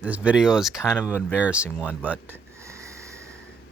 This video is kind of an embarrassing one, but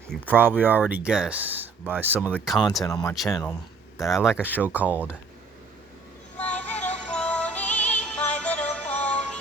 you probably already guessed by some of the content on my channel that I like a show called My little pony, my little pony.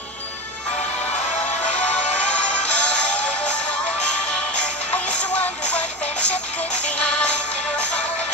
I used to wonder what friendship could be. My little pony.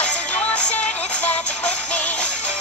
Until you all shared its magic with me.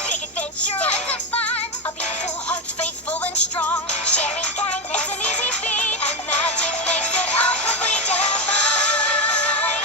Big adventure, tons of fun. A beautiful heart, faithful and strong. Sharing kindness, it's an easy feat. And magic makes it all complete. To have mine.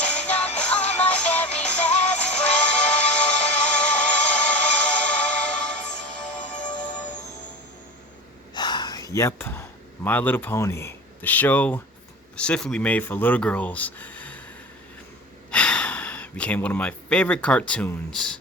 To know you're all my very best friends. Yep, My Little Pony, the show specifically made for little girls. Became one of my favorite cartoons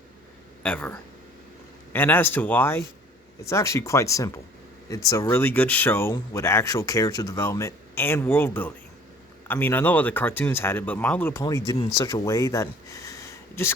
ever. And as to why, it's actually quite simple. It's a really good show with actual character development and world building. I mean, I know other cartoons had it, but My Little Pony did it in such a way that it just,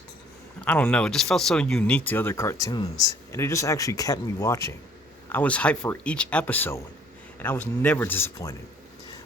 I don't know, it just felt so unique to other cartoons. And it just actually kept me watching. I was hyped for each episode, and I was never disappointed.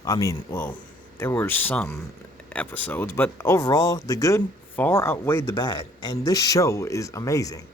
I mean, well, there were some episodes, but overall, the good far outweighed the bad, and this show is amazing.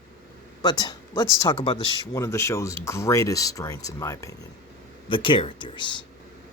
But let's talk about one of the show's greatest strengths, in my opinion: the characters.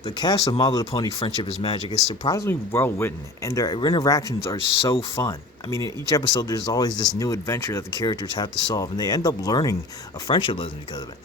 The cast of My Little Pony Friendship is Magic is surprisingly well written, and their interactions are so fun. I mean, in each episode, there's always this new adventure that the characters have to solve, and they end up learning a friendship lesson because of it.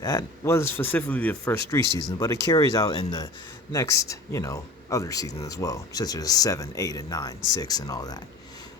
That was specifically the first 3 seasons, but it carries out in the next, other seasons as well, such as 7, 8, and 9, 6, and all that.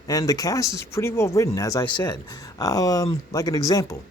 And the cast is pretty well written, as I said. Like an example,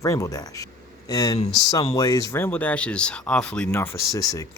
Rainbow Dash. In some ways, Rainbow Dash is awfully narcissistic.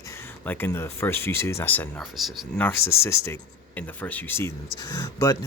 Like in the first few seasons, I said narcissistic in the first few seasons. But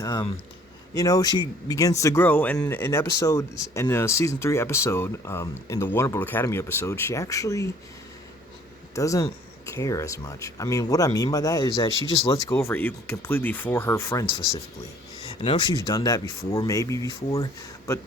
she begins to grow, and in episodes, in the season 3 episode, in the Wonderful Academy episode, she actually doesn't care as much. I mean, what I mean by that is that she just lets go of her ego completely for her friends specifically. And I know she's done that before, maybe before, but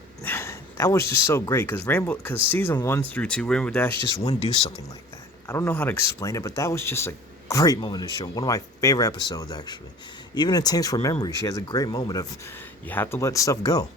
that was just so great because season 1 through 2, Rainbow Dash just wouldn't do something like that. I don't know how to explain it, but that was just a great moment in the show. One of my favorite episodes, actually. Even in Tanks for Memory, she has a great moment of you have to let stuff go.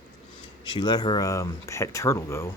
She let her pet turtle go.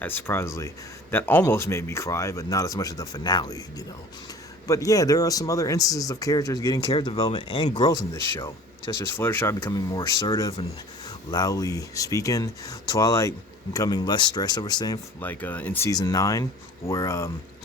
That almost made me cry, but not as much as the finale. But yeah, there are some other instances of characters getting character development and growth in this show, such as Fluttershy becoming more assertive and loudly speaking, Twilight becoming less stressed over things, like in season 9, where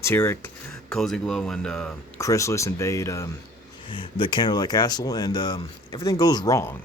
Tyrek, Cozy Glow, and Chrysalis invade the Candlelight Castle, and everything goes wrong.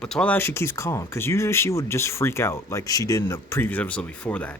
But Twilight actually keeps calm, because usually she would just freak out, like she did in the previous episode before that.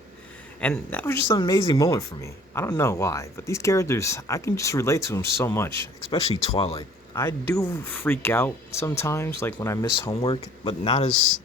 And that was just an amazing moment for me. I don't know why, but these characters, I can just relate to them so much, especially Twilight. I do freak out sometimes, like when I miss homework, but not as,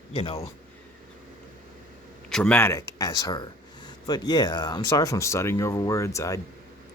dramatic as her. But yeah, I'm sorry if I'm stuttering over words. I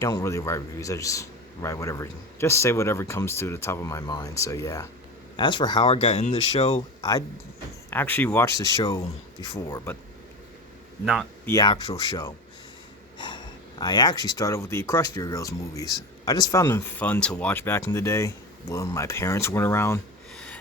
don't really write reviews. I just write whatever, just say whatever comes to the top of my mind. So yeah. As for how I got in the show, I actually watched the show before, but not the actual show. I actually started with the Equestria Girls movies. I just found them fun to watch back in the day when my parents weren't around.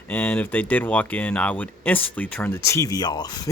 And if they did walk in, I would instantly turn the TV off.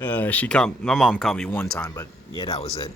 My mom caught me one time, but yeah, that was it.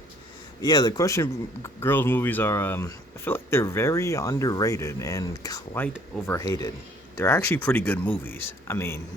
Yeah, the Equestria Girls movies are, I feel like they're very underrated and quite overhated. They're actually pretty good movies. I mean,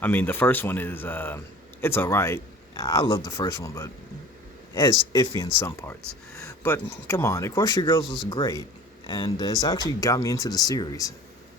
the first one is, it's alright. I love the first one, but it's iffy in some parts. But come on, Equestria Girls was great, and it's actually got me into the series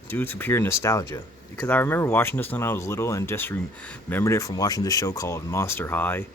due to pure nostalgia. Because I remember watching this when I was little and just remembered it from watching this show called Monster High.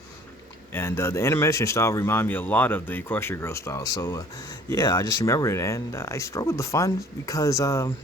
And the animation style reminded me a lot of the Equestria Girls style. So yeah, I just remember it, and I struggled to find it because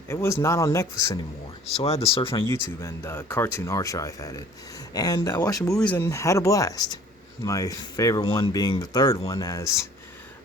it was not on Netflix anymore. So I had to search on YouTube, and Cartoon Archive had it. And I watched the movies and had a blast. My favorite one being the third one, as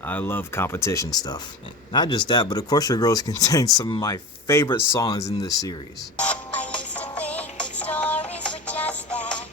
I love competition stuff. Not just that, but Equestria Girls contains some of my favorite songs in this series. I used to think that stories were just that,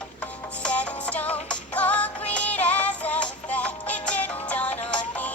set in stone, concrete as a fact. It didn't dawn on me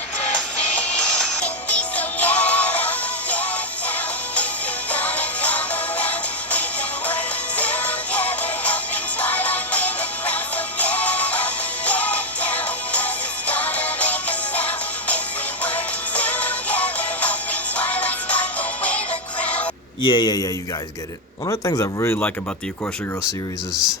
Yeah, you guys get it. One of the things I really like about the Equestria Girls series is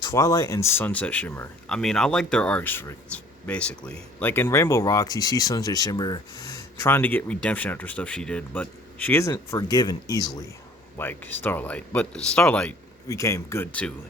Twilight and Sunset Shimmer. I mean, I like their arcs for basically. Like in Rainbow Rocks, you see Sunset Shimmer trying to get redemption after stuff she did, but she isn't forgiven easily, like Starlight. But Starlight became good too.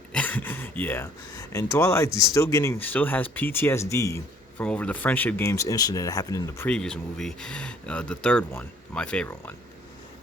Yeah, and Twilight is still has PTSD from over the friendship games incident that happened in the previous movie, the third one, my favorite one.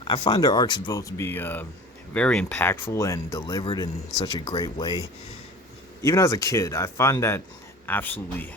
I find their arcs both to be very impactful and delivered in such a great way. Even as a kid, I find that absolutely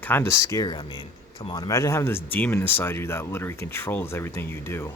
kind of scary. I mean, come on, imagine having this demon inside you that literally controls everything you do.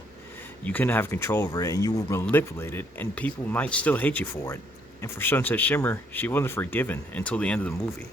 You couldn't have control over it, and you will manipulate it, and people might still hate you for it. And for Sunset Shimmer, she wasn't forgiven until the end of the movie.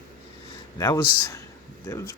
That was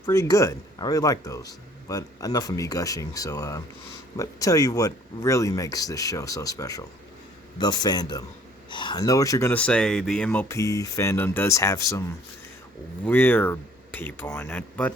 pretty good. I really like those. But enough of me gushing. So let me tell you what really makes this show so special. The fandom. I know what you're gonna say. The MLP fandom does have some weird people in it, but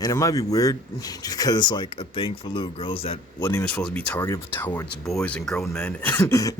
and it might be weird because it's like a thing for little girls that wasn't even supposed to be targeted towards boys and grown men,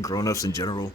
grown-ups in general.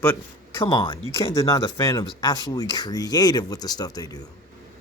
But come on, you can't deny the fandom is absolutely creative with the stuff they do.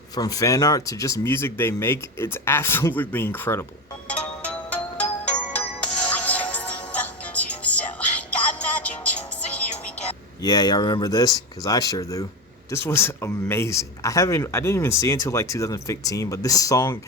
From fan art to just music they make, it's absolutely incredible. Yeah, y'all remember this? Cause I sure do. This was amazing. I didn't even see it until like 2015, but this song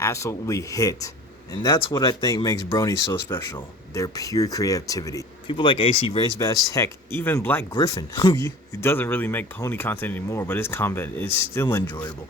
absolutely hit. And that's what I think makes Brony so special. Their pure creativity. People like AC Racebass, heck, even Black Griffin, who doesn't really make pony content anymore, but his content is still enjoyable.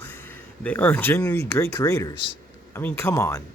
They are genuinely great creators. I mean, come on.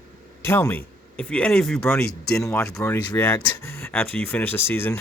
Tell me, if any of you Bronies didn't watch Bronies react after you finish the season,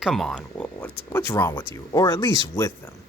come on, what's wrong with you? Or at least with them.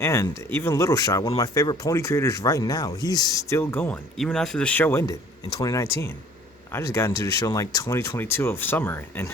And even Little Shot, one of my favorite pony creators right now, he's still going, even after the show ended in 2019. I just got into the show in like 2022 of summer, and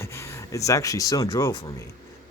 it's actually still enjoyable for me.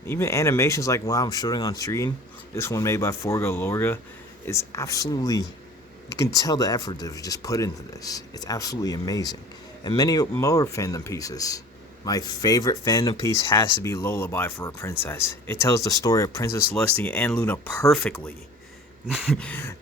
Even animations like Wow I'm Shooting on Screen, this one made by Forga Lorga, is absolutely, you can tell the effort that was just put into this. It's absolutely amazing. And many more fandom pieces. My favorite fandom piece has to be Lullaby for a Princess. It tells the story of Princess Lusty and Luna perfectly.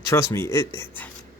Trust me,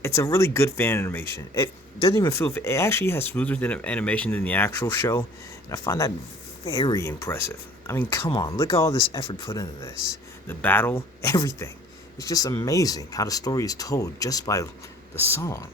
it's a really good fan animation. It doesn't even feel, it actually has smoother animation than the actual show, and I find that very impressive. I mean, come on, look at all this effort put into this. The battle, everything. It's just amazing how the story is told just by the song.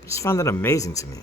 I just find that amazing to me.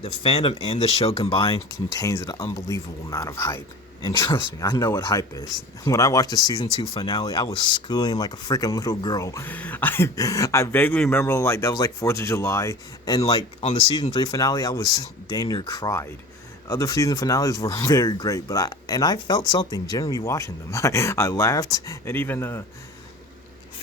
The fandom and the show combined contains an unbelievable amount of hype. And trust me, I know what hype is. When I watched the season 2 finale, I was squealing like a freaking little girl. I vaguely remember like that was like 4th of July, and like on the season 3 finale, I was damn near cried. Other season finales were very great, but I felt something genuinely watching them. I laughed and even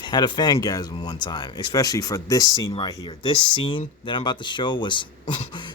had a fangasm one time, especially for this scene right here. This scene that I'm about to show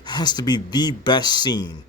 has to be the best scene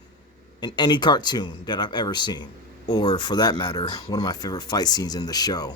in any cartoon that I've ever seen. Or, for that matter, one of my favorite fight scenes in the show.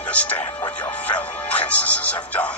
Understand what your fellow princesses have done.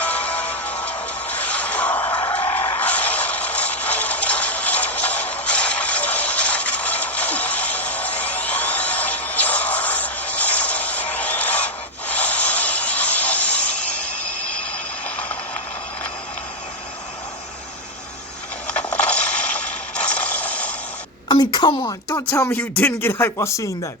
mean, come on, don't tell me you didn't get hyped while seeing that.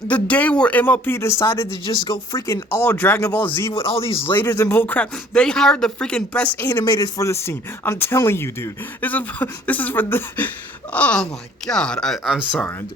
The day where MLP decided to just go freaking all Dragon Ball Z with all these lasers and bullcrap, they hired the freaking best animators for the scene. I'm telling you, dude. This is for the. Oh my god, I'm sorry.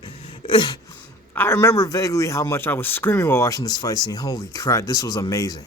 I remember vaguely how much I was screaming while watching this fight scene. Holy crap, this was amazing.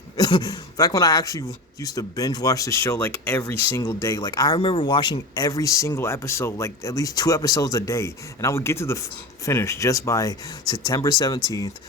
Back when I actually used to binge watch the show like every single day. Like I remember watching every single episode, like at least 2 episodes a day. And I would get to the finish just by September 17th,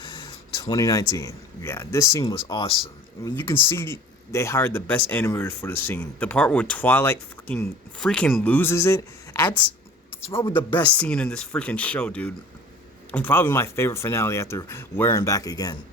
2019. Yeah, this scene was awesome. I mean, you can see they hired the best animators for the scene. The part where Twilight freaking loses it, it's probably the best scene in this freaking show, dude. And probably my favorite finale after Wearing Back Again.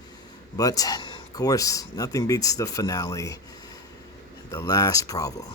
But, of course, nothing beats the finale, The Last Problem.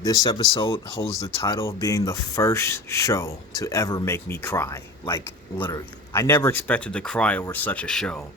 This episode holds the title of being the first show to ever make me cry. Like, literally. I never expected to cry over such a show.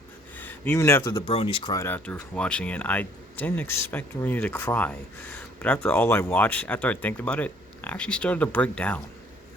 Even after the Bronies cried after watching it, I didn't expect Brony to cry. But after all I watched, after I think about it, I actually started to break down.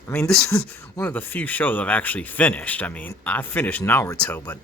I mean, this is one of the few shows I've actually finished. I mean, I finished Naruto, but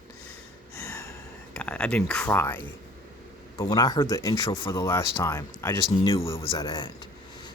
I didn't cry. But when I heard the intro for the last time, I just knew it was at an end.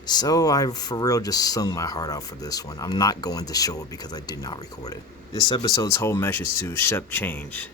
So I, for real, just sung my heart out for this one. I'm not going to show it because I did not record it. This episode's whole message to Shep change,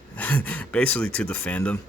basically to the fandom.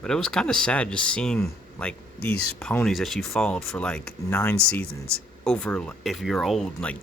But it was kind of sad just seeing, like, these ponies that you followed for, like, 9 seasons. Over, if you're old, like,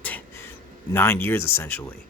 9 years essentially.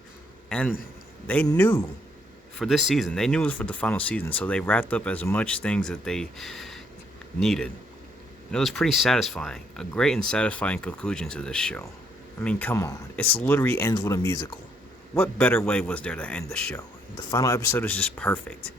And they knew for this season, they knew it was for the final season, so they wrapped up as much things that they needed. And it was pretty satisfying. A great and satisfying conclusion to this show. I mean, come on. It literally ends with a musical. What better way was there to end the show? The final episode is just perfect.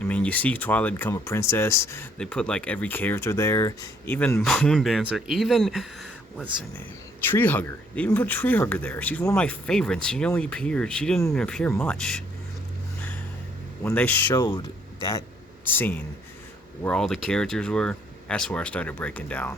I mean, you see Twilight become a princess. They put like every character there. Even Moondancer. Even, what's her name? Tree Hugger. They even put Tree Hugger there. She's one of my favorites. She didn't even appear much. When they showed that scene where all the characters were, that's where I started breaking down.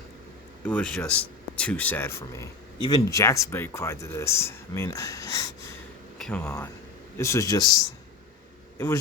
It was just too sad for me. Even Jack's Bay cried to this. I mean, come on. It was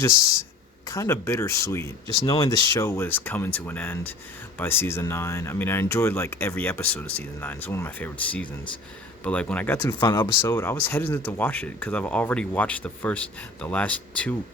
just kind of bittersweet. Just knowing the show was coming to an end by season 9. I mean, I enjoyed like every episode of season 9. It's one of my favorite seasons. But like when I got to the final episode, I was hesitant to watch it because I've already watched the 2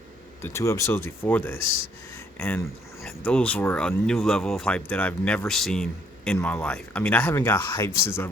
episodes before this, and those were a new level of hype that I've never seen in my life. I mean, I haven't got hype since I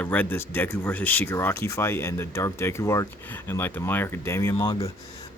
read this Deku versus Shigaraki fight and the Dark Deku arc and like the My Academia manga.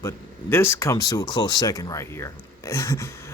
But this comes to a close second right here.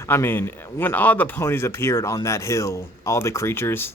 I mean, when all the ponies appeared on that hill, all the creatures,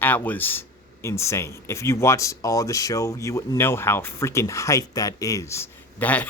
that was insane. If you watched all the show, you would know how freaking hyped that is. That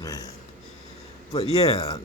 man. But yeah,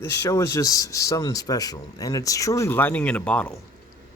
this show is just something special, and it's truly lightning in a bottle.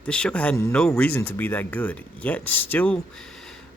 This show had no reason to be that good, yet still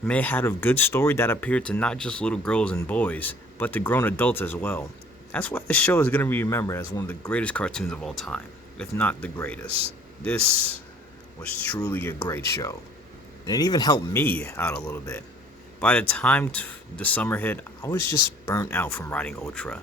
may have a good story that appeared to not just little girls and boys, but to grown adults as well. That's why the show is going to be remembered as one of the greatest cartoons of all time, if not the greatest. This was truly a great show. And it even helped me out a little bit. By the time the summer hit, I was just burnt out from writing Ultra.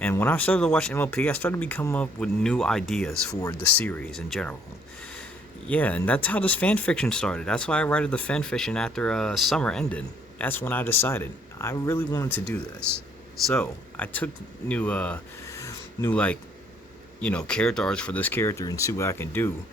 And when I started to watch MLP, I started to come up with new ideas for the series in general. Yeah, and that's how this fanfiction started. That's why I wrote the fanfiction after summer ended. That's when I decided I really wanted to do this. So I took new character arts for this character and see what I can do.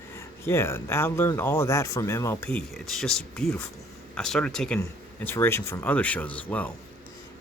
Yeah, I learned all of that from MLP. It's just beautiful. I started taking inspiration from other shows as well.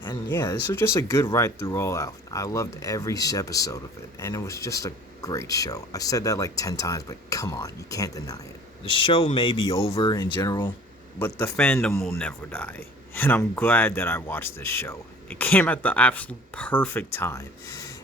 And yeah, this was just a good ride through all out. I loved every episode of it, and it was just a great show. I've said that like 10 times, but come on, you can't deny it. The show may be over in general, but the fandom will never die. And I'm glad that I watched this show. It came at the absolute perfect time.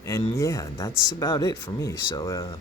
And yeah, that's about it for me. So,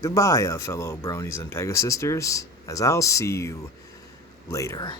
goodbye, fellow Bronies and Pegasisters, as I'll see you later.